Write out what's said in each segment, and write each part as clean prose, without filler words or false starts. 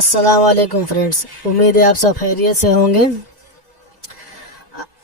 अस्सलाम वालेकुम फ्रेंड्स, उम्मीद है आप सब खैरियत से होंगे।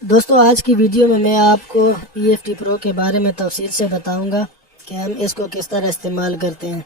दोस्तों, आज की वीडियो में मैं आपको EFT प्रो के बारे में तफसील से बताऊंगा कि हम इसको किस तरह इस्तेमाल करते हैं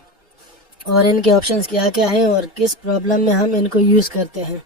और इनके ऑप्शंस क्या क्या हैं और किस प्रॉब्लम में हम इनको यूज़ करते हैं।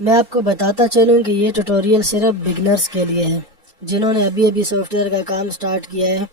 मैं आपको बताता चलूं कि ये ट्यूटोरियल सिर्फ बिगनर्स के लिए है, जिन्होंने अभी अभी सॉफ्टवेयर का काम स्टार्ट किया है,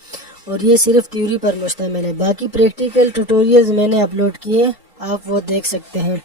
और ये सिर्फ थ्योरी पर मुश्तमिल है। बाकी प्रैक्टिकल ट्यूटोरियल्स मैंने अपलोड किए, आप वो देख सकते हैं।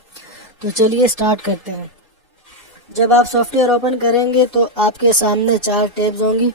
तो चलिए स्टार्ट करते हैं। जब आप सॉफ्टवेयर ओपन करेंगे तो आपके सामने 4 टैब्स होंगी: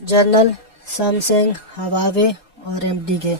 जर्नल, सैमसंग, हवावे और MDK।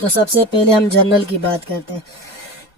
तो सबसे पहले हम जर्नल की बात करते हैं।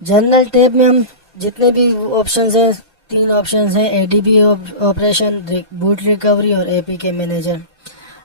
जर्नल टैब में हम जितने भी ऑप्शंस हैं, 3 ऑप्शंस हैं: ADB ऑपरेशन, बूट रिकवरी और APK मैनेजर।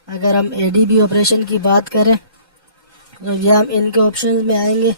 अगर हम ADB ऑपरेशन की बात करें तो यह हम इनके ऑप्शंस में आएंगे।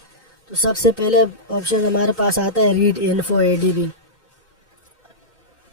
तो सबसे पहले ऑप्शन हमारे पास आता है रीड इन्फो ADB।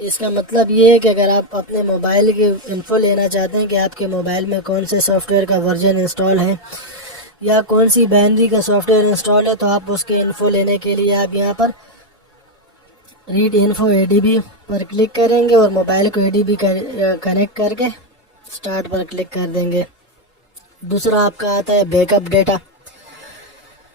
इसका मतलब ये है कि अगर आप अपने मोबाइल की इन्फो लेना चाहते हैं कि आपके मोबाइल में कौन से सॉफ्टवेयर का वर्जन इंस्टॉल है या कौन सी बाइनरी का सॉफ्टवेयर इंस्टॉल है, तो आप उसके इन्फो लेने के लिए आप यहाँ पर रीड इन्फो ADB पर क्लिक करेंगे और मोबाइल को ADB कनेक्ट करके स्टार्ट पर क्लिक कर देंगे। दूसरा आपका आता है बैकअप डेटा।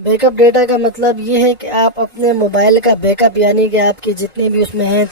बैकअप डेटा का मतलब ये है कि आप अपने मोबाइल का बैकअप, यानी कि आपके जितने भी उसमें हैं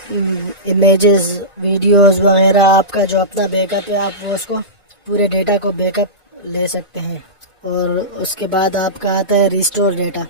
इमेजेस, वीडियोस वगैरह, आपका जो अपना बैकअप है, आप वो उसको पूरे डेटा को बैकअप ले सकते हैं। और उसके बाद आपका आता है रिस्टोर डेटा।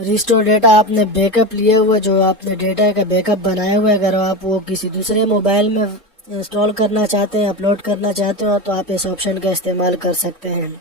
रिस्टोर डेटा आपने बैकअप लिए हुए, जो आपने डेटा का बैकअप बनाया हुआ है, अगर आप वो किसी दूसरे मोबाइल में इंस्टॉल करना चाहते हैं, अपलोड करना चाहते हो, तो आप इस ऑप्शन का इस्तेमाल कर सकते हैं।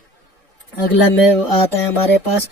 अगला में आता है हमारे पास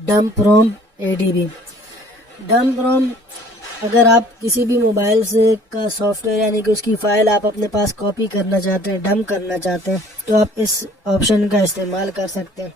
डंप रोम ADB। डंप रोम, अगर आप किसी भी मोबाइल से का सॉफ्टवेयर यानी कि उसकी फ़ाइल आप अपने पास कॉपी करना चाहते हैं, डंप करना चाहते हैं, तो आप इस ऑप्शन का इस्तेमाल कर सकते हैं।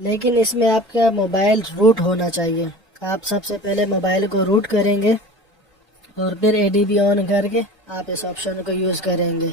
लेकिन इसमें आपका मोबाइल रूट होना चाहिए। आप सबसे पहले मोबाइल को रूट करेंगे और फिर ADB ऑन करके आप इस ऑप्शन को यूज़ करेंगे।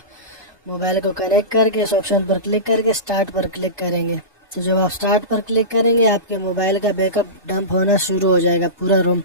मोबाइल को कनेक्ट करके इस ऑप्शन पर क्लिक करके स्टार्ट पर क्लिक करेंगे। तो जब आप स्टार्ट पर क्लिक करेंगे, आपके मोबाइल का बैकअप डंप होना शुरू हो जाएगा, पूरा रोम।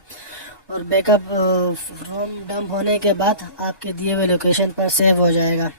और बैकअप रोम डंप होने के बाद आपके दिए हुए लोकेशन पर सेव हो जाएगा।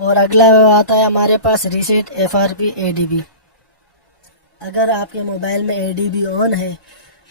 और अगला आता है हमारे पास रीसेट FRP ADB। अगर आपके मोबाइल में ADB ऑन है,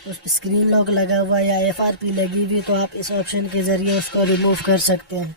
उस पर स्क्रीन लॉक लगा हुआ या FRP लगी हुई, तो आप इस ऑप्शन के ज़रिए उसको रिमूव कर सकते हैं।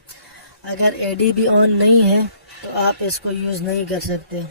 अगर ADB ऑन नहीं है तो आप इसको यूज़ नहीं कर सकते।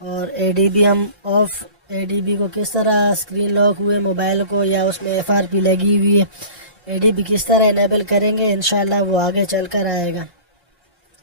और ADB हम ऑफ ADB को किस तरह, स्क्रीन लॉक हुए मोबाइल को या उसमें FRP लगी हुई है, ADB किस तरह इनेबल करेंगे, इंशाल्लाह वो आगे चल कर आएगा।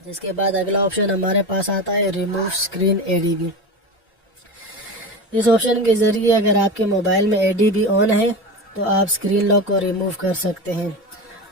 इसके बाद अगला ऑप्शन हमारे पास आता है रिमूव स्क्रीन ADB। इस ऑप्शन के ज़रिए अगर आपके मोबाइल में ADB ऑन है तो आप स्क्रीन लॉक को रिमूव कर सकते हैं।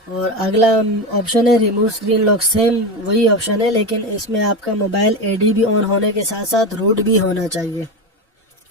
और अगला ऑप्शन है रिमूव स्क्रीन लॉक। सेम वही ऑप्शन है, लेकिन इसमें आपका मोबाइल ADB ऑन होने के साथ साथ रूट भी होना चाहिए।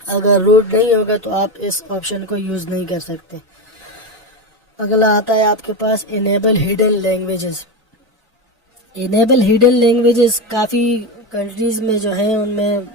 अगर रूट नहीं होगा तो आप इस ऑप्शन को यूज़ नहीं कर सकते। अगला आता है आपके पास enable hidden languages. Enable hidden languages काफ़ी कंट्रीज़ में जो हैं उनमें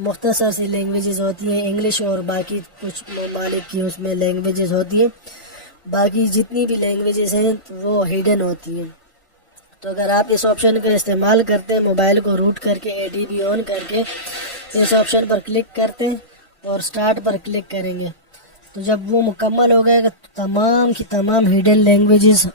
मुख्तसर सी लैंग्वेजेस होती हैं, इंग्लिश और बाकी कुछ ममालिक की उसमें लैंग्वेजेस होती हैं। बाकी जितनी भी लैंग्वेजेस हैं वो हिडन होती हैं। तो अगर आप इस ऑप्शन का इस्तेमाल करते हैं, मोबाइल को रूट करके ADB ऑन करके, तो इस ऑप्शन पर क्लिक करते हैं और स्टार्ट पर क्लिक करेंगे, तो जब वो मुकम्मल हो गएगा तो तमाम की तमाम हिडन लैंग्वेजेस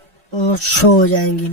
शो हो जाएंगी।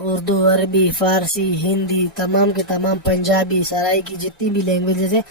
उर्दू, अरबी, फ़ारसी, हिंदी, तमाम के तमाम, पंजाबी, सराई की जितनी भी लैंग्वेजेस हैं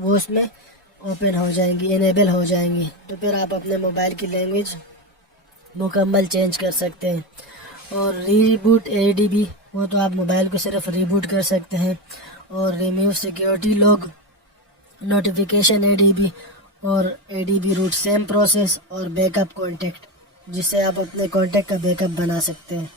वो उसमें ओपन हो जाएंगी, इनेबल हो जाएंगी। तो फिर आप अपने मोबाइल की लैंग्वेज मुकम्मल चेंज कर सकते हैं। और रीबूट ADB, वो तो आप मोबाइल को सिर्फ रीबूट कर सकते हैं। और remove security log, notification ADB और ADB रूट, सेम प्रोसेस। और बैकअप कॉन्टेक्ट, जिससे आप अपने कॉन्टेक्ट का बैकअप बना सकते हैं।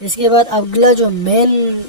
इसके बाद अगला जो मेन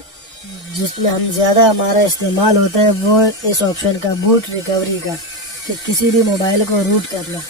जिसमें हम ज़्यादा हमारा इस्तेमाल होता है वो इस ऑप्शन का बूट रिकवरी का, कि किसी भी मोबाइल को रूट करना।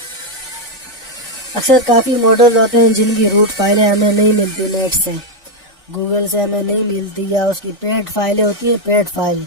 अक्सर काफ़ी मॉडल होते हैं जिनकी रूट फाइलें हमें नहीं मिलती नेट से, गूगल से हमें नहीं मिलती, या उसकी पेड फाइलें होती हैं, पेड फाइल।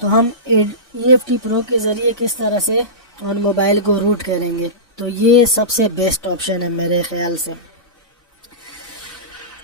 तो हम EFT प्रो के ज़रिए किस तरह से ऑन मोबाइल को रूट करेंगे। तो ये सबसे बेस्ट ऑप्शन है मेरे ख्याल से।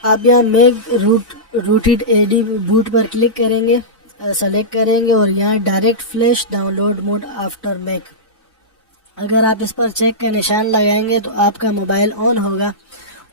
आप यहाँ मेक रूटेड एडी बूट पर क्लिक करेंगे, सेलेक्ट करेंगे और यहाँ direct flash download mode after make, अगर आप इस पर चेक का निशान लगाएंगे तो आपका मोबाइल ऑन होगा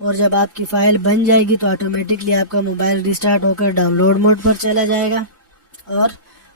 और जब आपकी फ़ाइल बन जाएगी तो ऑटोमेटिकली आपका मोबाइल रिस्टार्ट होकर डाउनलोड मोड पर चला जाएगा और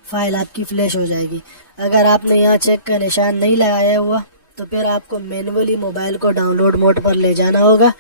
फ़ाइल आपकी फ्लैश हो जाएगी। अगर आपने यहाँ चेक का निशान नहीं लगाया हुआ तो फिर आपको मैन्युअली मोबाइल को डाउनलोड मोड पर ले जाना होगा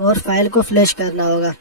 और फाइल को फ्लैश करना होगा।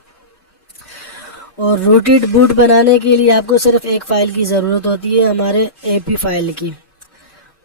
और रूटेड बूट बनाने के लिए आपको सिर्फ एक फ़ाइल की ज़रूरत होती है, हमारे एपी फाइल की।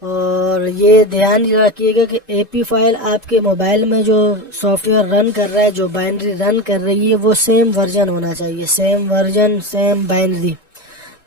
और ये ध्यान रखिएगा कि एपी फाइल आपके मोबाइल में जो सॉफ्टवेयर रन कर रहा है, जो बाइनरी रन कर रही है, वो सेम वर्जन होना चाहिए, सेम वर्जन सेम बाइनरी,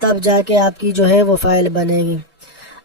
तब जाके आपकी जो है वो फाइल बनेगी।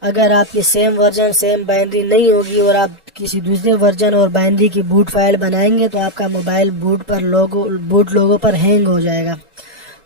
अगर आपकी सेम वर्जन सेम बाइनरी नहीं होगी और आप किसी दूसरे वर्जन और बाइनरी की बूट फाइल बनाएंगे तो आपका मोबाइल बूट लोगों पर हैंग हो जाएगा।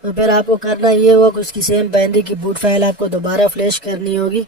तो फिर आपको करना ये होगा कि उसकी सेम बाइनरी की बूट फाइल आपको दोबारा फ्लैश करनी होगी,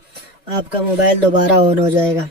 आपका मोबाइल दोबारा ऑन हो जाएगा।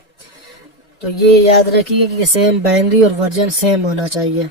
तो ये याद रखिए कि सेम बाइनरी और वर्जन सेम होना चाहिए।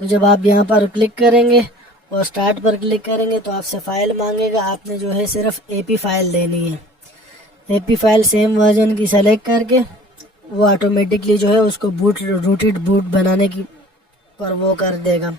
तो जब आप यहाँ पर क्लिक करेंगे और स्टार्ट पर क्लिक करेंगे तो आपसे फ़ाइल मांगेगा, आपने जो है सिर्फ एपी फाइल देनी है। एपी फाइल सेम वर्जन की सेलेक्ट करके वो ऑटोमेटिकली जो है उसको रूटेड बूट बनाने की पर वो कर देगा।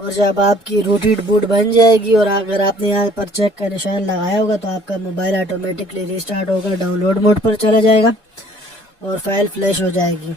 और जब आपकी रूटेड बूट बन जाएगी और अगर आपने यहाँ पर चेक का निशान लगाया होगा तो आपका मोबाइल ऑटोमेटिकली रिस्टार्ट होकर डाउनलोड मोड पर चला जाएगा और फाइल फ्लैश हो जाएगी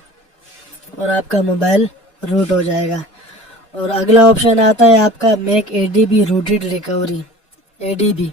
और आपका मोबाइल रूट हो जाएगा। और अगला ऑप्शन आता है आपका make ADB rooted recovery, ADB.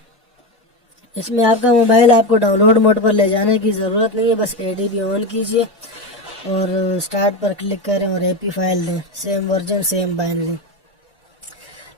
इसमें आपका मोबाइल आपको डाउनलोड मोड पर ले जाने की ज़रूरत नहीं है, बस एडीबी ऑन कीजिए और स्टार्ट पर क्लिक करें और एपी फाइल दें, सेम वर्जन सेम बाइनरी।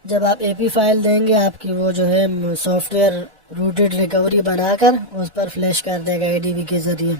जब आप एपी फाइल देंगे आपकी वो जो है सॉफ्टवेयर रूटेड रिकवरी बनाकर उस पर फ्लैश कर देगा एडीबी के ज़रिए।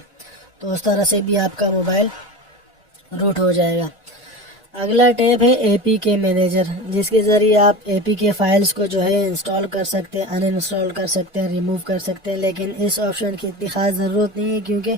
तो उस तरह से भी आपका मोबाइल रूट हो जाएगा। अगला टैब है एपीके मैनेजर, जिसके ज़रिए आप एपीके फाइल्स को जो है इंस्टॉल कर सकते हैं, अनइंस्टॉल कर सकते हैं, रिमूव कर सकते हैं। लेकिन इस ऑप्शन की इतनी ख़ास ज़रूरत नहीं है क्योंकि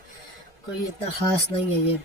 कोई इतना ख़ास नहीं है ये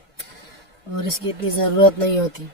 और इसकी इतनी ज़रूरत नहीं होती।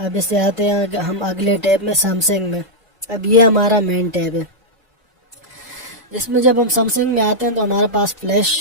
अब इससे आते हैं हम अगले टैब में, सैमसंग में। अब ये हमारा मेन टैब है। इसमें जब हम सैमसंग में आते हैं तो हमारे पास flash,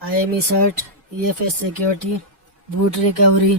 IME cert, EFS security, boot recovery,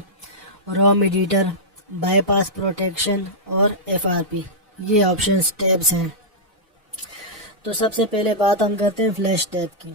ROM editor, bypass protection और FRP, ये ऑप्शंस टैब्स हैं। तो सबसे पहले बात हम करते हैं फ्लैश टैब की।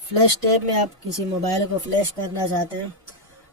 फ्लैश टैब में आप किसी मोबाइल को फ्लैश करना चाहते हैं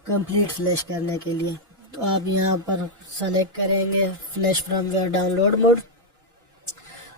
कंप्लीट फ्लैश करने के लिए, तो आप यहाँ पर सेलेक्ट करेंगे flash from your download mode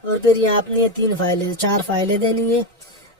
और फिर यहाँ अपनी 4 फाइलें देनी है।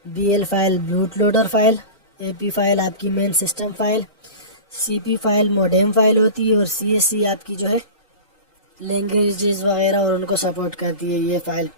BL file boot loader file, AP file आपकी main system file, CP file modem file होती है और CSC आपकी जो है लैंग्वेजेस वगैरह और उनको सपोर्ट करती है ये फाइल,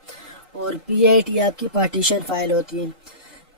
और PIT आपकी पार्टीशन फाइल होती है।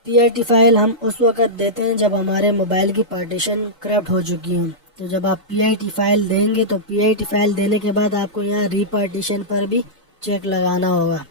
PIT फाइल हम उस वक्त देते हैं जब हमारे मोबाइल की पार्टीशन करप्ट हो चुकी हो। तो जब आप PIT फाइल देंगे तो PIT फाइल देने के बाद आपको यहाँ रीपार्टीशन पर भी चेक लगाना होगा।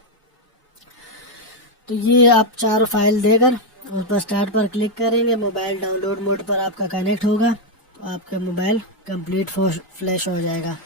तो ये आप 4 फाइल देकर उस पर स्टार्ट पर क्लिक करेंगे, मोबाइल डाउनलोड मोड पर आपका कनेक्ट होगा तो आपका मोबाइल कंप्लीट फ्लैश हो जाएगा।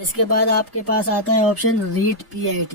इसके बाद आपके पास आता है ऑप्शन रीड PIT।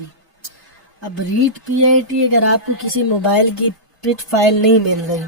अब रीड PIT अगर आपको किसी मोबाइल की पिट फाइल नहीं मिल रही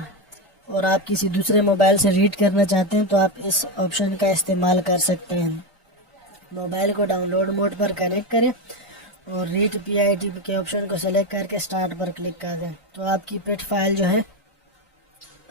और आप किसी दूसरे मोबाइल से रीड करना चाहते हैं तो आप इस ऑप्शन का इस्तेमाल कर सकते हैं। मोबाइल को डाउनलोड मोड पर कनेक्ट करें और रीड PIT के ऑप्शन को सेलेक्ट करके स्टार्ट पर क्लिक कर दें तो आपकी पिट फाइल जो है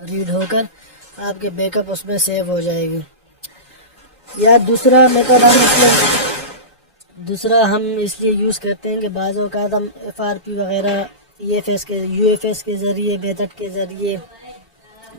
रीड होकर आपके बैकअप उसमें सेव हो जाएगी। या दूसरा मेथड हम इसलिए यूज़ करते हैं कि बाज़ औक़ात हम FRP वगैरह UFS के ज़रिए, मेथड के ज़रिए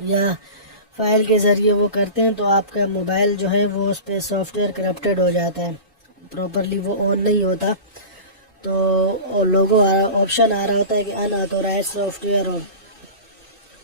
या फाइल के ज़रिए वो करते हैं तो आपका मोबाइल जो है वो उस पर सॉफ्टवेयर करप्टेड हो जाता है, प्रॉपरली वो ऑन नहीं होता। तो लोगों ऑप्शन आ रहा होता है कि अनऑथोराइज्ड सॉफ्टवेयर हो,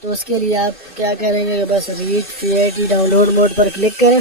तो उसके लिए आप क्या करेंगे कि बस रीड PIT डाउनलोड मोड पर क्लिक करें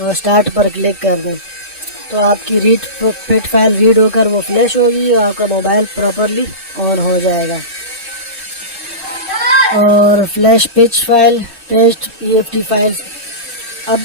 और स्टार्ट पर क्लिक कर दें तो आपकी पिट फाइल रीड होकर वो फ्लैश होगी और आपका मोबाइल प्रॉपरली ऑन हो जाएगा। और flash patch file, test EFT file. अब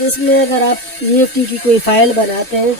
इसमें अगर आप EFT की कोई फाइल बनाते हैं,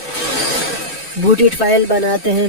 बूटेड फाइल बनाते हैं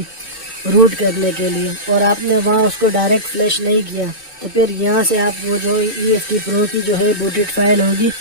रूट करने के लिए, और आपने वहाँ उसको डायरेक्ट फ्लैश नहीं किया, तो फिर यहाँ से आप वो जो EFT प्रो की जो है बूटेड फाइल होगी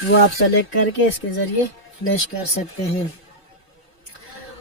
वो आप सेलेक्ट करके इसके ज़रिए फ्लैश कर सकते हैं।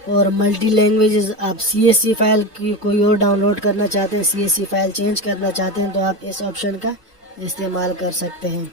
और मल्टी लैंग्वेजेस, आप CSC फाइल की कोई और डाउनलोड करना चाहते हैं, CSC फाइल चेंज करना चाहते हैं, तो आप इस ऑप्शन का इस्तेमाल कर सकते हैं।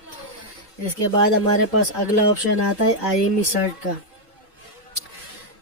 इसके बाद हमारे पास अगला ऑप्शन आता है IME सर्ट का,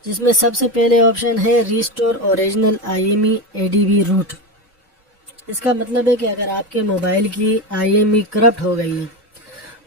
जिसमें सबसे पहले ऑप्शन है restore original IME ADB root. इसका मतलब है कि अगर आपके मोबाइल की IME करप्ट हो गई है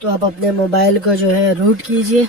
तो आप अपने मोबाइल को जो है रूट कीजिए,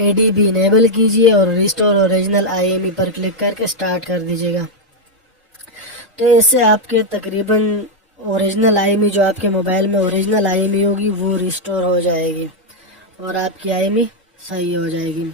ADB इनेबल कीजिए और रिस्टोर ओरिजिनल IME पर क्लिक करके स्टार्ट कर दीजिएगा। तो इससे आपके तकरीबन ओरिजिनल IME जो आपके मोबाइल में ओरिजिनल IME होगी वो रिस्टोर हो जाएगी और आपकी IME सही हो जाएगी।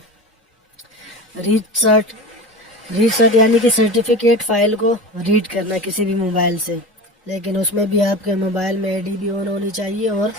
रीड यानी कि सर्टिफिकेट फाइल को रीड करना किसी भी मोबाइल से, लेकिन उसमें भी आपके मोबाइल में ADB ऑन होनी चाहिए और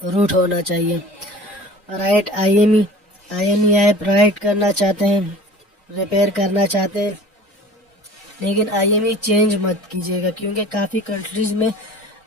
रूट होना चाहिए। राइट IME ऐप राइट करना चाहते हैं, रिपेयर करना चाहते हैं, लेकिन IME चेंज मत कीजिएगा, क्योंकि काफ़ी कंट्रीज़ में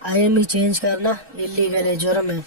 IME चेंज करना इलीगल है, जुर्म है,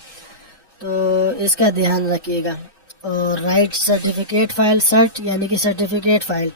तो इसका ध्यान रखिएगा। और राइट सर्टिफिकेट फाइल, सर्ट यानी कि सर्टिफिकेट फाइल,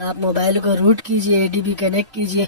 आप मोबाइल को रूट कीजिए, ADB कनेक्ट कीजिए,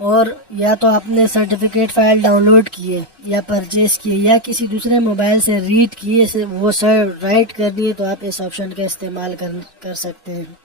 और या तो आपने सर्टिफिकेट फाइल डाउनलोड किए या परचेज़ किए या किसी दूसरे मोबाइल से रीड किए से वो सर राइट कर दिए, तो आप इस ऑप्शन का इस्तेमाल कर सकते हैं।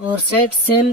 और सेट सिम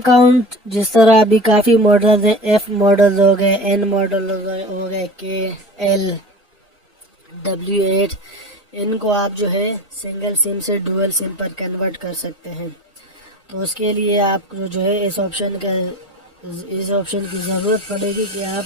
काउंट, जिस तरह अभी काफ़ी मॉडल हैं, F मॉडल हो गए, N मॉडल हो गए, K, L, W8, इनको आप जो है सिंगल सिम से डुअल सिम पर कन्वर्ट कर सकते हैं। तो उसके लिए आपको जो है इस ऑप्शन की ज़रूरत पड़ेगी कि आप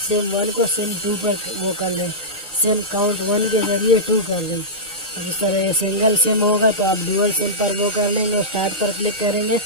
सिम 1 को सिम 2 पर वो कर लें, सिम काउंट 1 के ज़रिए 2 कर लें। और इस तरह सिंगल सिम होगा तो आप डुअल सिम पर वो कर लेंगे और स्टार्ट पर क्लिक करेंगे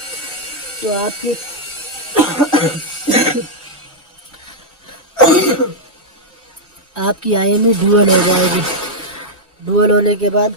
तो आपकी आपकी IME डुअल हो जाएगी। डुअल होने के बाद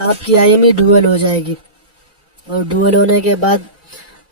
आपकी IME डुअल हो जाएगी, और डुअल होने के बाद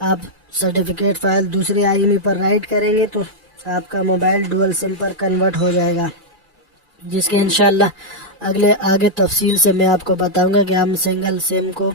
आप सर्टिफिकेट फाइल दूसरे IME पर राइट करेंगे तो आपका मोबाइल डुअल सिम पर कन्वर्ट हो जाएगा, जिसके इंशाल्लाह आगे तफसील से मैं आपको बताऊंगा कि हम सिंगल सिम को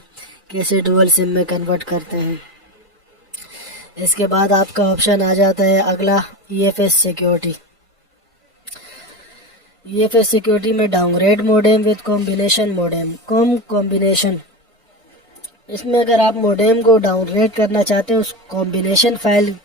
कैसे डुअल सिम में कन्वर्ट करते हैं। इसके बाद आपका ऑप्शन आ जाता है अगला EFS सिक्योरिटी। EFS सिक्योरिटी में downgrade modem with combination modem, combination, इसमें अगर आप मोडेम को डाउनग्रेड करना चाहते हैं, उस कॉम्बिनेशन फाइल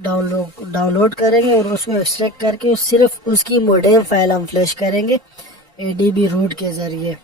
डाउनलोड करेंगे और उसको एक्सट्रैक्ट करके सिर्फ उसकी मोडेम फाइल हम फ्लैश करेंगे ADB रूट के ज़रिए।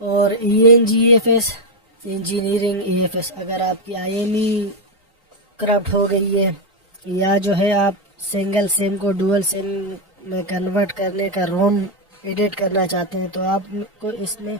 और ENGFS, इंजीनियरिंग EFS, अगर आपकी IME करप्ट हो गई है या जो है आप सिंगल सिम को डुअल सिम में कन्वर्ट करने का रोम एडिट करना चाहते हैं, तो आपको इसमें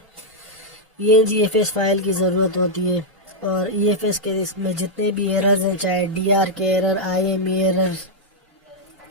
ENGFS फाइल की ज़रूरत होती है। और EFS के इसमें जितने भी एरर्स हैं, चाहे DR के एरर, IME एरर,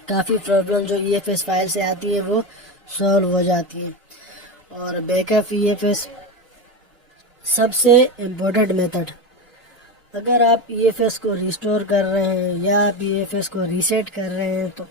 काफ़ी प्रॉब्लम जो EFS फाइल से आती है वो सॉल्व हो जाती है। और बैकअप EFS सबसे इम्पोर्टेंट मेथड, अगर आप EFS को रिस्टोर कर रहे हैं या आप EFS को रीसेट कर रहे हैं, तो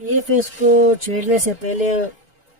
EFS को छेड़ने से पहले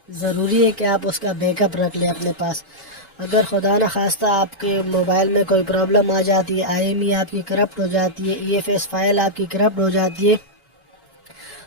ज़रूरी है कि आप उसका बैकअप रख लें अपने पास। अगर खुदा न खास्ता आपके मोबाइल में कोई प्रॉब्लम आ जाती है, IME आपकी करप्ट हो जाती है, EFS फाइल आपकी करप्ट हो जाती है,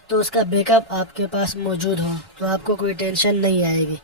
तो उसका बैकअप आपके पास मौजूद हो तो आपको कोई टेंशन नहीं आएगी।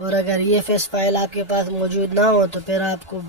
और अगर EFS फाइल आपके पास मौजूद ना हो तो फिर आपको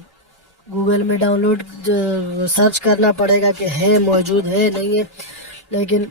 गूगल में डाउनलोड सर्च करना पड़ेगा कि है मौजूद है नहीं है, लेकिन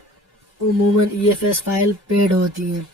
उमूमन EFS फाइल पेड होती है।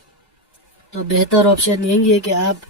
तो बेहतर ऑप्शन यही है कि आप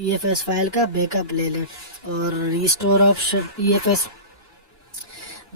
EFS फाइल का बैकअप ले लें। और रिस्टोर ऑप्शन EFS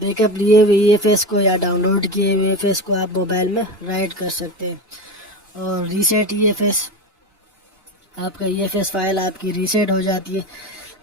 बैकअप लिए हुए EFS को या डाउनलोड किए हुए EFS को आप मोबाइल में राइट कर सकते हैं। और रीसेट EFS, आपका EFS फाइल आपकी रीसेट हो जाती है,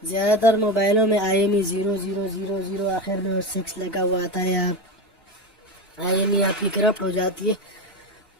ज़्यादातर मोबाइलों में IME 0000 आखिर में और 6 लगा हुआ आता है, या IME आपकी करप्ट हो जाती है।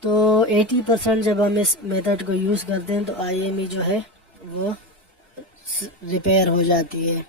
तो 80% जब हम इस मेथड को यूज़ करते हैं तो IME जो है वो रिपेयर हो जाती है।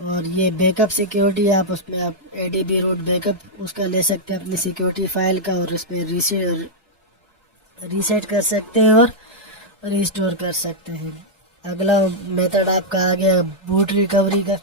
और ये बैकअप सिक्योरिटी, आप उसमें आप ADB रूट बैकअप उसका ले सकते हैं अपनी सिक्योरिटी फाइल का, और इसमें रीसेट कर सकते हैं और रिस्टोर कर सकते हैं। अगला मेथड आपका आ गया बूट रिकवरी का।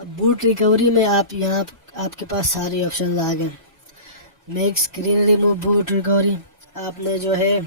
अब बूट रिकवरी में आप यहाँ आपके पास सारे ऑप्शन आ गए। Make screen remove boot recovery, आपने जो है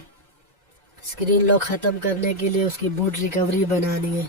स्क्रीन लॉक ख़त्म करने के लिए उसकी बूट रिकवरी बनानी है।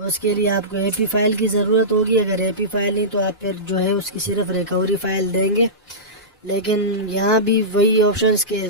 उसके लिए आपको AP फाइल की ज़रूरत होगी। अगर AP फाइल नहीं तो आप फिर जो है उसकी सिर्फ रिकवरी फाइल देंगे। लेकिन यहाँ भी वही ऑप्शंस के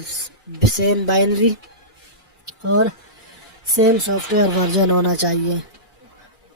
सेम बाइनरी और सेम सॉफ्टवेयर वर्जन होना चाहिए,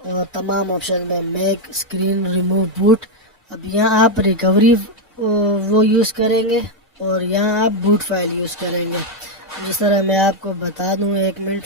और तमाम ऑप्शन में मेक स्क्रीन रिमूव बूट। अब यहाँ आप रिकवरी वो यूज़ करेंगे और यहाँ आप बूट फाइल यूज़ करेंगे। जिस तरह मैं आपको बता दूँ, 1 मिनट,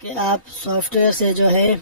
कि आप सॉफ्टवेयर से जो है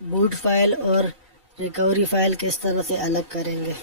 बूट फाइल और रिकवरी फाइल किस तरह से अलग करेंगे।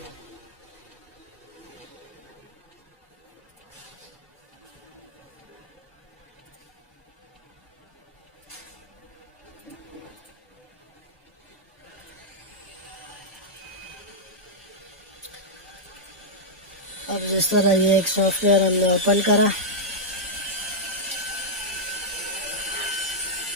अब जिस तरह ये एक सॉफ्टवेयर हमने ओपन करा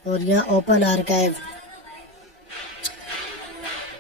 और यहाँ ओपन आर्काइव,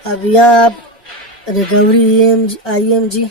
अब यहाँ आप रिकवरी IMG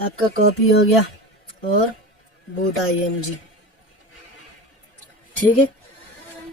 आपका कॉपी हो गया और बूट IMG, ठीक है।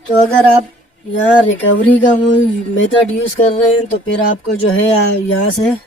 तो अगर आप यहाँ रिकवरी का वो मेथड यूज़ कर रहे हैं तो फिर आपको जो है यहाँ से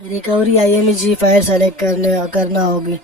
रिकवरी IMG फाइल सेलेक्ट करना होगी।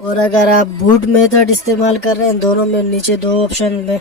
और अगर आप बूट मेथड इस्तेमाल कर रहे हैं, दोनों में नीचे 2 ऑप्शन में,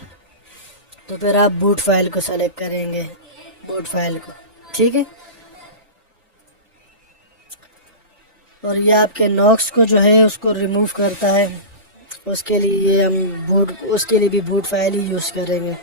तो फिर आप बूट फाइल को सेलेक्ट करेंगे, बूट फाइल को, ठीक है। और ये आपके नॉक्स को जो है उसको रिमूव करता है। उसके लिए भी बूट फाइल ही यूज़ करेंगे।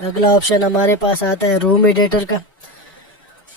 अगला ऑप्शन हमारे पास आता है रूम एडिटर का।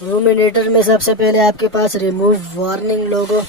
रूम एडिटर में सबसे पहले आपके पास रिमूव वार्निंग लोगो,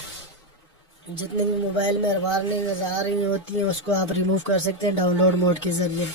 जितने भी मोबाइल में वार्निंग आ रही होती हैं उसको आप रिमूव कर सकते हैं डाउनलोड मोड के ज़रिए।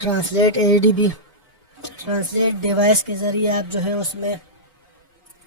ट्रांसलेट ADB, ट्रांसलेट डिवाइस के ज़रिए आप जो है उसमें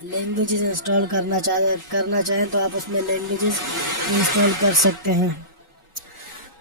लैंग्वेजेस इंस्टॉल करना चाहें तो आप उसमें लैंग्वेजेस इंस्टॉल कर सकते हैं।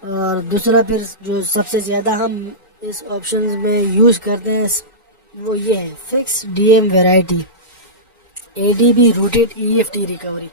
और दूसरा फिर जो सबसे ज़्यादा हम इस ऑप्शन में यूज़ करते हैं वो ये है fix DM variety ADB rooted EFT recovery.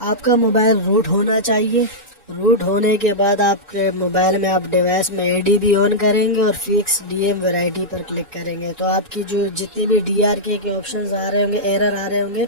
आपका मोबाइल रूट होना चाहिए। रूट होने के बाद आपके मोबाइल में आप डिवाइस में ADB ऑन करेंगे और फिक्स DM वैरायटी पर क्लिक करेंगे तो आपकी जो जितने भी DRK के ऑप्शंस आ रहे होंगे, एरर आ रहे होंगे,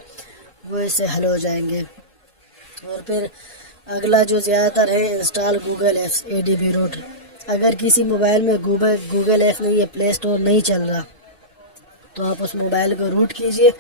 वो इससे हल हो जाएंगे। और फिर अगला जो ज़्यादातर है install Google apps ADB root. अगर किसी मोबाइल में गूगल ऐप नहीं है, प्ले स्टोर नहीं चल रहा, तो आप उस मोबाइल को रूट कीजिए।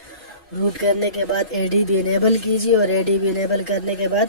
रूट करने के बाद ADB इनेबल कीजिए और ADB इनेबल करने के बाद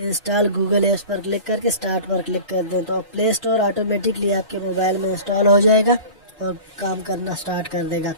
इंस्टॉल गूगल ऐप्स पर क्लिक करके स्टार्ट पर क्लिक कर दें तो प्ले स्टोर ऑटोमेटिकली आपके मोबाइल में इंस्टॉल हो जाएगा और काम करना स्टार्ट कर देगा।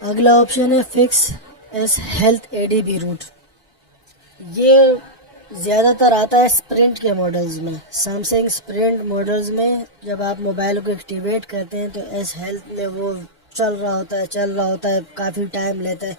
अगला ऑप्शन है fix S health ADB root. ये ज़्यादातर आता है स्प्रिंट के मॉडल्स में। सैमसंग स्प्रिंट मॉडल्स में जब आप मोबाइल को एक्टिवेट करते हैं तो एस हेल्थ में वो चल रहा होता है, काफ़ी टाइम लेता है।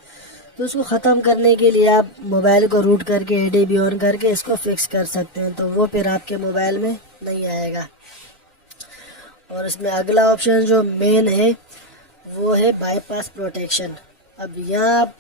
तो उसको ख़त्म करने के लिए आप मोबाइल को रूट करके ADB ऑन करके इसको फिक्स कर सकते हैं तो वो फिर आपके मोबाइल में नहीं आएगा। और इसमें अगला ऑप्शन जो मेन है वो है बाईपास प्रोटेक्शन। अब यहाँ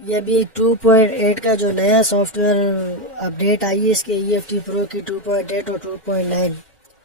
ये भी 2.8 का जो नया सॉफ्टवेयर अपडेट आई है इसके EFT प्रो की 2.8 और 2.9,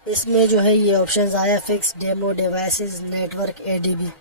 इसमें जो है ये ऑप्शंस आया fix demo devices network ADB।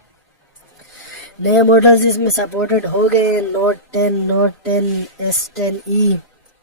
नए मॉडल्स इसमें सपोर्टेड हो गए, नोट 10, नोट 10, S10e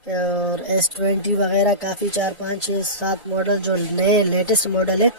और S20 वगैरह, काफ़ी 4, 5, 6, 7 मॉडल जो नए लेटेस्ट मॉडल है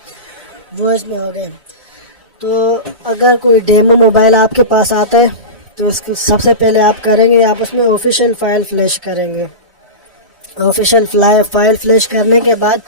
वो इसमें हो गए। तो अगर कोई डेमो मोबाइल आपके पास आता है तो उसकी सबसे पहले आप करेंगे, आप उसमें ऑफिशियल फ़ाइल फ्लैश करेंगे। ऑफिशियल फाइल फ्लैश करने के बाद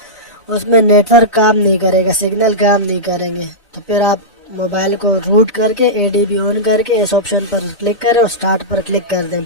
उसमें नेटवर्क काम नहीं करेगा, सिग्नल काम नहीं करेंगे, तो फिर आप मोबाइल को रूट करके एडीबी ऑन करके इस ऑप्शन पर क्लिक करें और स्टार्ट पर क्लिक कर दें,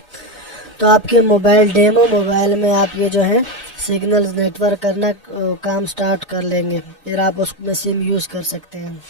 तो आपके मोबाइल डेमो मोबाइल में आप ये जो है सिग्नल नेटवर्क करना काम स्टार्ट कर लेंगे, फिर आप उसमें सिम यूज़ कर सकते हैं।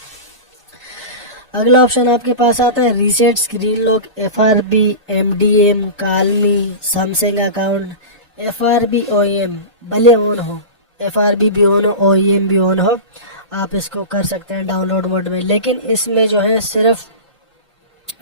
अगला ऑप्शन आपके पास आता है reset screen lock, FRB, MDM, कालमी, Samsung account. FRB OEM भले ऑन हो, FRB भी ऑन हो, OEM भी ऑन हो, आप इसको कर सकते हैं डाउनलोड मोड में, लेकिन इसमें जो है सिर्फ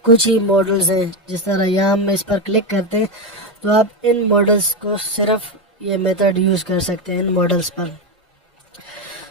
कुछ ही मॉडल्स हैं। जिस तरह यहाँ हम इस पर क्लिक करते हैं तो आप इन मॉडल्स को सिर्फ ये मेथड यूज़ कर सकते हैं इन मॉडल्स पर।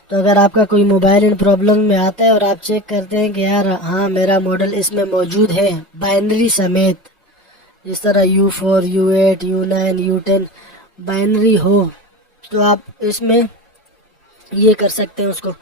तो अगर आपका कोई मोबाइल इन प्रॉब्लम में आता है और आप चेक करते हैं कि यार हाँ मेरा मॉडल इसमें मौजूद है बाइनरी समेत, जिस तरह U4, U8, U9, U10 binary हो, तो आप इसमें ये कर सकते हैं, उसको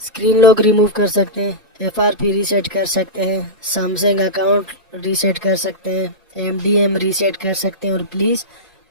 स्क्रीन लॉक रिमूव कर सकते हैं, FRP रीसेट कर सकते हैं, सैमसंग अकाउंट रीसेट कर सकते हैं, MDM रीसेट कर सकते हैं और प्लीज़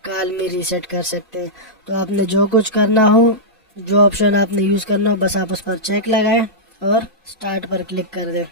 कॉल मी रीसेट कर सकते हैं। तो आपने जो कुछ करना हो, जो ऑप्शन आपने यूज़ करना हो, बस आप उस पर चेक लगाएं और स्टार्ट पर क्लिक कर दें।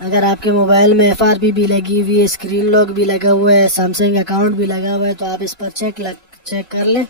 अगर आपके मोबाइल में FRP भी लगी हुई है, स्क्रीन लॉक भी लगा हुआ है, सैमसंग अकाउंट भी लगा हुआ है, तो आप इस पर चेक कर लें,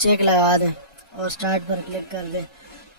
चेक लगा दें और स्टार्ट पर क्लिक कर दें।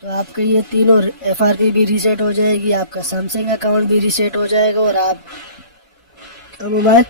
तो आपके ये तीनों FRP भी रीसेट हो जाएगी, आपका सैमसंग अकाउंट भी रीसेट हो जाएगा और आपका मोबाइल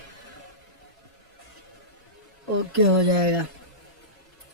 ओके हो जाएगा।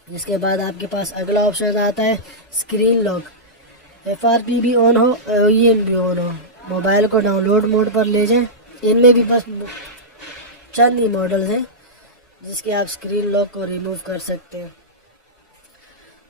इसके बाद आपके पास अगला ऑप्शन आता है स्क्रीन लॉक। FRP भी ऑन हो, OEM भी ऑन हो, मोबाइल को डाउनलोड मोड पर ले जाएं। इनमें भी बस चंद ही मॉडल्स हैं जिसके आप स्क्रीन लॉक को रिमूव कर सकते हैं।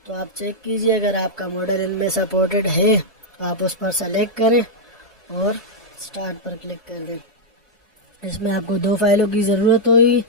तो आप चेक कीजिए, अगर आपका मॉडल इनमें सपोर्टेड है तो आप उस पर सेलेक्ट करें और स्टार्ट पर क्लिक कर दें। इसमें आपको दो फाइलों की ज़रूरत होगी,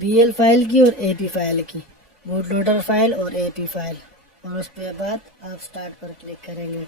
BL फाइल की और AP फाइल की, बूट लोडर फाइल और AP फाइल, और उस पर बाद आप स्टार्ट पर क्लिक करेंगे।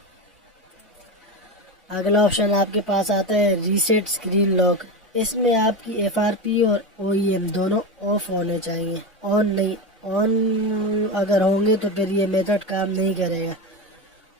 अगला ऑप्शन आपके पास आता है रीसेट स्क्रीन लॉक। इसमें आपकी FRP और OEM दोनों ऑफ होने चाहिए, ऑन नहीं। ऑन अगर होंगे तो फिर ये मेथड काम नहीं करेगा,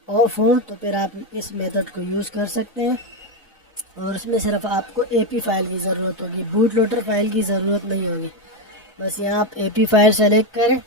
ऑफ हो तो फिर आप इस मेथड को यूज़ कर सकते हैं और इसमें सिर्फ आपको AP फाइल की ज़रूरत होगी, बूट लोडर फाइल की ज़रूरत नहीं होगी। बस यहाँ आप AP फाइल सेलेक्ट करें,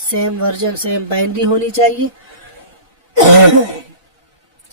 सेम वर्जन सेम बाइनरी होनी चाहिए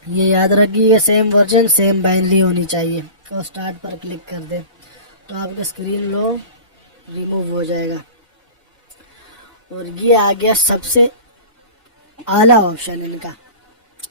ये याद रखिए, सेम वर्जन सेम बाइनरी होनी चाहिए, और स्टार्ट पर क्लिक कर दें तो आपका स्क्रीन लॉक रिमूव हो जाएगा। और ये आ गया सबसे आला ऑप्शन इनका,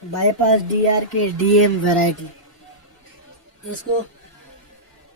बाईपास DRK DM वैरायटी।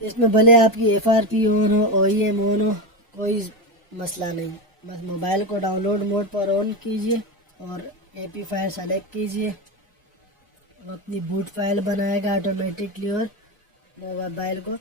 इसमें भले आपकी FRP ऑन हो, OEM ऑन हो, कोई मसला नहीं, बस मोबाइल को डाउनलोड मोड पर ऑन कीजिए और AP फाइल सेलेक्ट कीजिए, वो अपनी बूट फाइल बनाएगा ऑटोमेटिकली और मोबाइल को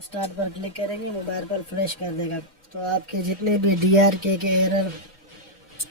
स्टार्ट पर क्लिक करेंगे, मोबाइल पर फ्लैश कर देगा। तो आपके जितने भी DRK के एरर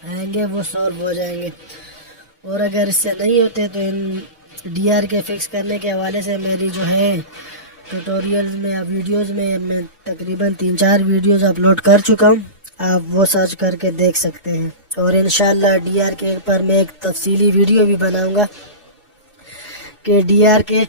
आएंगे वो सॉल्व हो जाएंगे। और अगर इससे नहीं होते तो इन DRK फिक्स करने के हवाले से मेरी जो है ट्यूटोरियल्स में या वीडियोस में मैं तकरीबन 3-4 वीडियोस अपलोड कर चुका हूँ, आप वो सर्च करके देख सकते हैं। और इंशाल्लाह DRK पर मैं एक तफसीली वीडियो भी बनाऊंगा कि DRK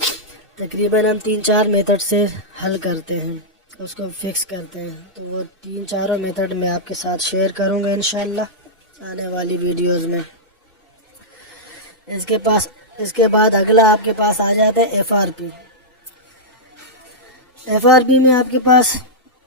तकरीबन हम 3-4 मेथड से हल करते हैं, उसको फिक्स करते हैं, तो वो 3-4 मेथड मैं आपके साथ शेयर करूंगा इंशाल्लाह आने वाली वीडियोस में। इसके बाद अगला आपके पास आ जाता है FRP। FRP में आपके पास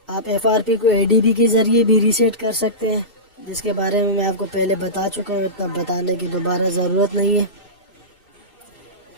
आप FRP को ADB के ज़रिए भी रीसेट कर सकते हैं, जिसके बारे में मैं आपको पहले बता चुका हूँ, इतना बताने की दोबारा ज़रूरत नहीं है।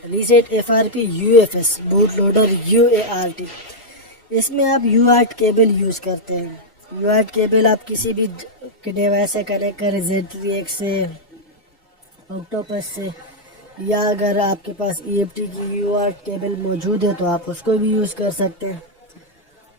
Reset FRP UFS boot loader UART, इसमें आप UART केबल यूज़ करते हैं। UART केबल आप किसी भी डिवाइस से कनेक्ट करें, Z3X से, ऑक्टोपस से, या अगर आपके पास EFT की UART केबल मौजूद है तो आप उसको भी यूज़ कर सकते हैं।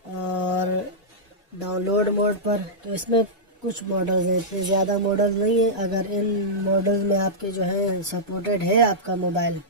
और डाउनलोड मोड पर तो इसमें कुछ मॉडल्स हैं, इतने ज़्यादा मॉडल नहीं है। अगर इन मॉडल्स में आपके जो है सपोर्टेड है आपका मोबाइल,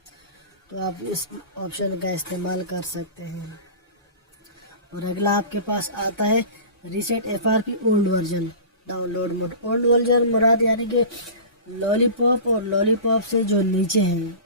तो आप इस ऑप्शन का इस्तेमाल कर सकते हैं। और अगला आपके पास आता है reset FRP old version download mode. Old version मुराद यानी कि लॉलीपॉप और लॉलीपॉप से जो नीचे हैं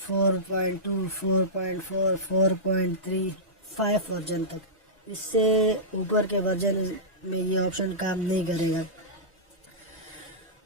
4.2, 4.4, 4.3, 5 वर्जन तक, इससे ऊपर के वर्जन में ये ऑप्शन काम नहीं करेगा।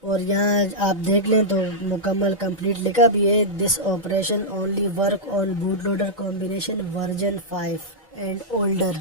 और यहाँ आप देख लें तो मुकम्मल कंप्लीट लिखा भी है, this operation only work on boot loader combination version 5 and older.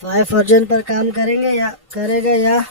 5 version पर काम करेगा या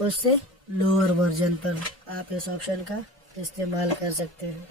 उससे लोअर वर्जन पर आप इस ऑप्शन का इस्तेमाल कर सकते हैं।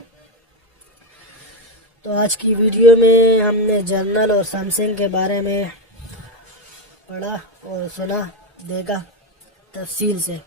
तो आज की वीडियो में हमने जर्नल और सैमसंग के बारे में पढ़ा और सुना, देखा तफसील से।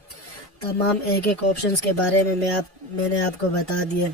तमाम एक एक ऑप्शंस के बारे में मैंने आपको बता दिए।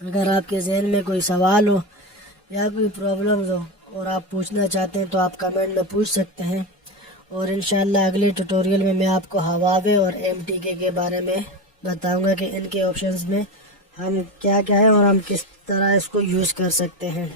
अगर आपके जहन में कोई सवाल हो या कोई प्रॉब्लम्स हो और आप पूछना चाहते हैं तो आप कमेंट में पूछ सकते हैं। और इंशाल्लाह अगले ट्यूटोरियल में मैं आपको हवावे और MTK के बारे में बताऊंगा कि इनके ऑप्शंस में हम क्या क्या है और हम किस तरह इसको यूज़ कर सकते हैं।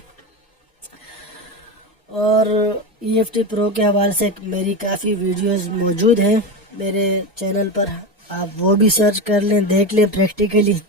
और EFT प्रो के हवाले से मेरी काफ़ी वीडियोस मौजूद हैं मेरे चैनल पर, आप वो भी सर्च कर लें, देख लें प्रैक्टिकली।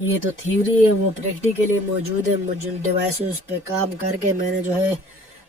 ये तो थ्योरी है, वो प्रैक्टिकली मौजूद है। मुझे डिवाइसेस पे काम करके मैंने जो है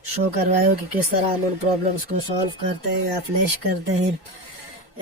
शो करवाया कि किस तरह हम उन प्रॉब्लम्स को सॉल्व करते हैं या फ्लैश करते हैं।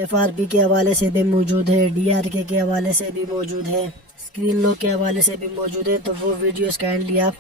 FRP के हवाले से भी मौजूद है, DRK के हवाले से भी मौजूद है, स्क्रीन लॉक के हवाले से भी मौजूद है। तो वो वीडियोस काइंडली आप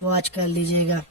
वॉच कर लीजिएगा।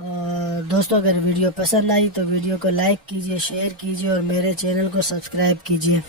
और दोस्तों अगर वीडियो पसंद आई तो वीडियो को लाइक कीजिए, शेयर कीजिए और मेरे चैनल को सब्सक्राइब कीजिए।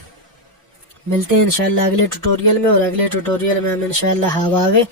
मिलते हैं इंशाल्लाह अगले ट्यूटोरियल में। और अगले ट्यूटोरियल में हम इंशाल्लाह हवावे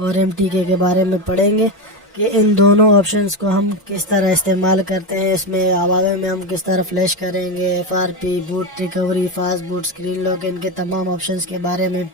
और MTK के बारे में पढ़ेंगे कि इन दोनों ऑप्शंस को हम किस तरह इस्तेमाल करते हैं। इसमें हवावे में हम किस तरह फ्लैश करेंगे, FRP, boot recovery, fast boot, screen lock, इनके तमाम ऑप्शंस के बारे में।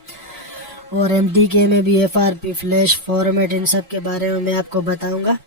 और MTK में भी FRP, फ्लैश, फॉर्मेट, इन सब के बारे में मैं आपको बताऊँगा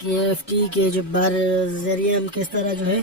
कि EFT के जो ज़रिए हम किस तरह जो है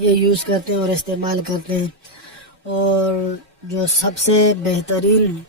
ये यूज़ करते हैं और इस्तेमाल करते हैं। और जो सबसे बेहतरीन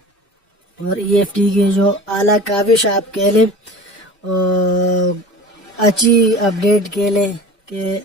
और EFT के जो आला काविश आप कह लें और अच्छी अपडेट कह लें कि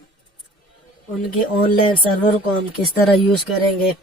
उनके ऑनलाइन सर्वर को हम किस तरह यूज़ करेंगे।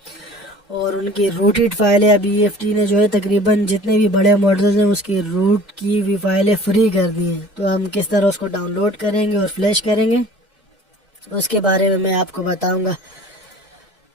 और उनकी रूटेड फाइलें अभी EFT ने जो है तकरीबन जितने भी बड़े मॉडल्स हैं उसकी रूट की भी फाइलें फ्री कर दी हैं। तो हम किस तरह उसको डाउनलोड करेंगे और फ्लैश करेंगे उसके बारे में मैं आपको बताऊंगा।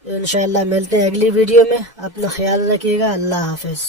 इंशाल्लाह मिलते हैं अगली वीडियो में। अपना ख्याल रखिएगा। अल्लाह हाफिज़।